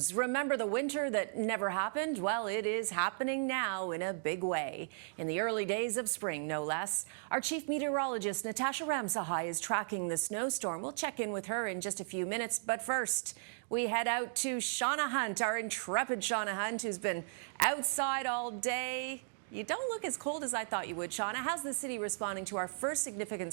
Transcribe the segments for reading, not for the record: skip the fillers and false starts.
CityNews. Remember the winter that never happened? Well, it is happening now in a big way. In the early days of spring, no less. Our chief meteorologist, Natasha Ramsahai, is tracking the snowstorm. We'll check in with her in just a few minutes. But first, we head out to Shauna Hunt, our intrepid Shauna Hunt, who's been outside all day. You don't look as cold as I thought you would, Shauna. How's the city responding to our first significant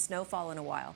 snowfall in a while?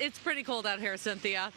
It's pretty cold out here, Cynthia.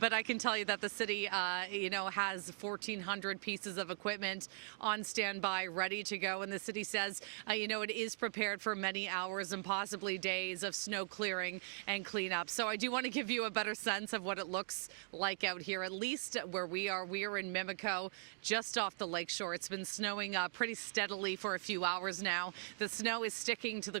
But I can tell you that the city, has 1,400 pieces of equipment on standby, ready to go. And the city says, it is prepared for many hours and possibly days of snow clearing and cleanup. So I do want to give you a better sense of what it looks like out here, at least where we are. We are in Mimico, just off the lakeshore. It's been snowing pretty steadily for a few hours now. The snow is sticking to the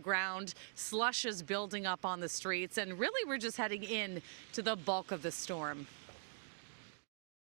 ground. Slush is building up on the streets. And really, we're just heading in to the bulk of the storm.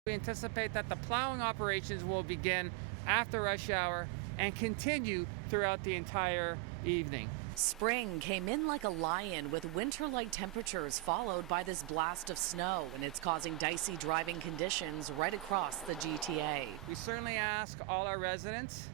We anticipate that the plowing operations will begin after rush hour and continue throughout the entire evening. Spring came in like a lion with winter-like temperatures followed by this blast of snow, and it's causing dicey driving conditions right across the GTA. We certainly ask all our residents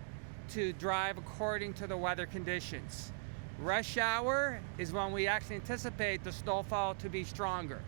to drive according to the weather conditions. Rush hour is when we actually anticipate the snowfall to be stronger.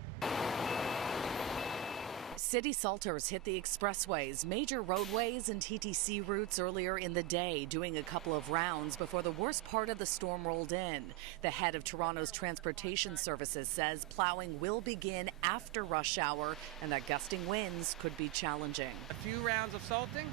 City salters hit the expressways, major roadways, and TTC routes earlier in the day, doing a couple of rounds before the worst part of the storm rolled in. The head of Toronto's transportation services says plowing will begin after rush hour and that gusting winds could be challenging. A few rounds of salting,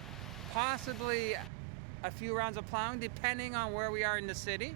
possibly a few rounds of plowing, depending on where we are in the city,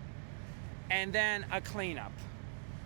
and then a cleanup.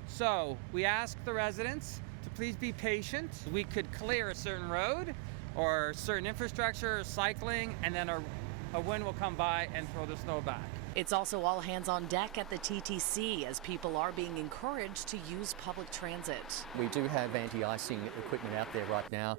So we ask the residents to please be patient. We could clear a certain road or certain infrastructure, cycling, and then a wind will come by and throw the snow back. It's also all hands on deck at the TTC as people are being encouraged to use public transit. We do have anti-icing equipment out there right now.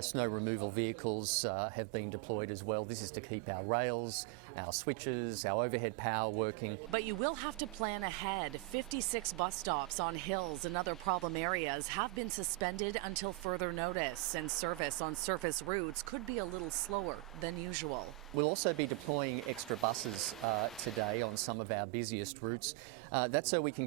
Snow removal vehicles have been deployed as well. This is to keep our rails, our switches, our overhead power working. But you will have to plan ahead. 56 bus stops on hills and other problem areas have been suspended until further notice, and service on surface routes could be a little slower than usual. We'll also be deploying extra buses today on some of our busiest routes. That's so we can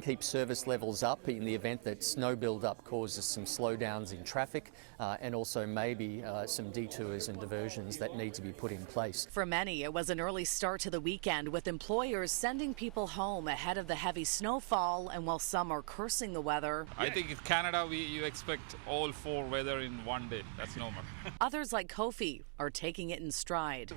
keep service levels up in the event that snow build-up causes some slowdowns in traffic and also maybe some detours and diversions that need to be put in place. For many, it was an early start to the weekend with employers sending people home ahead of the heavy snowfall, and while some are cursing the weather, I think in Canada you expect all four weather in one day. That's normal. Others like Kofi are taking it in stride.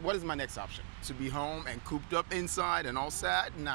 What is my next option? To be home and cooped up inside and all sad? Nah,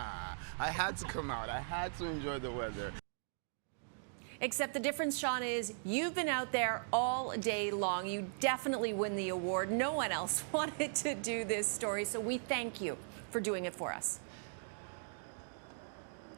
I had to come out. I had to enjoy the weather. Except the difference, Sean, is you've been out there all day long. You definitely win the award. No one else wanted to do this story, so we thank you for doing it for us.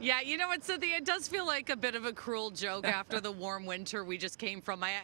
Yeah, you know what, Cynthia, it does feel like a bit of a cruel joke after the warm winter we just came from. I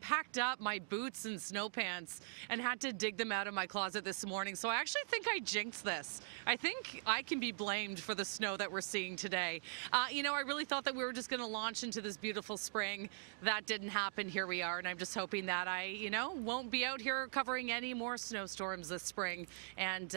packed up my boots and snow pants and had to dig them out of my closet this morning. So I actually think I jinxed this. I think I can be blamed for the snow that we're seeing today. I really thought that we were just going to launch into this beautiful spring. That didn't happen. Here we are. And I'm just hoping that I, won't be out here covering any more snowstorms this spring. And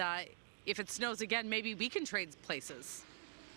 if it snows again, maybe we can trade places.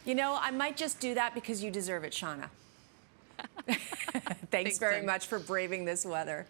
I might just do that because you deserve it, Shauna. Thanks very much for braving this weather.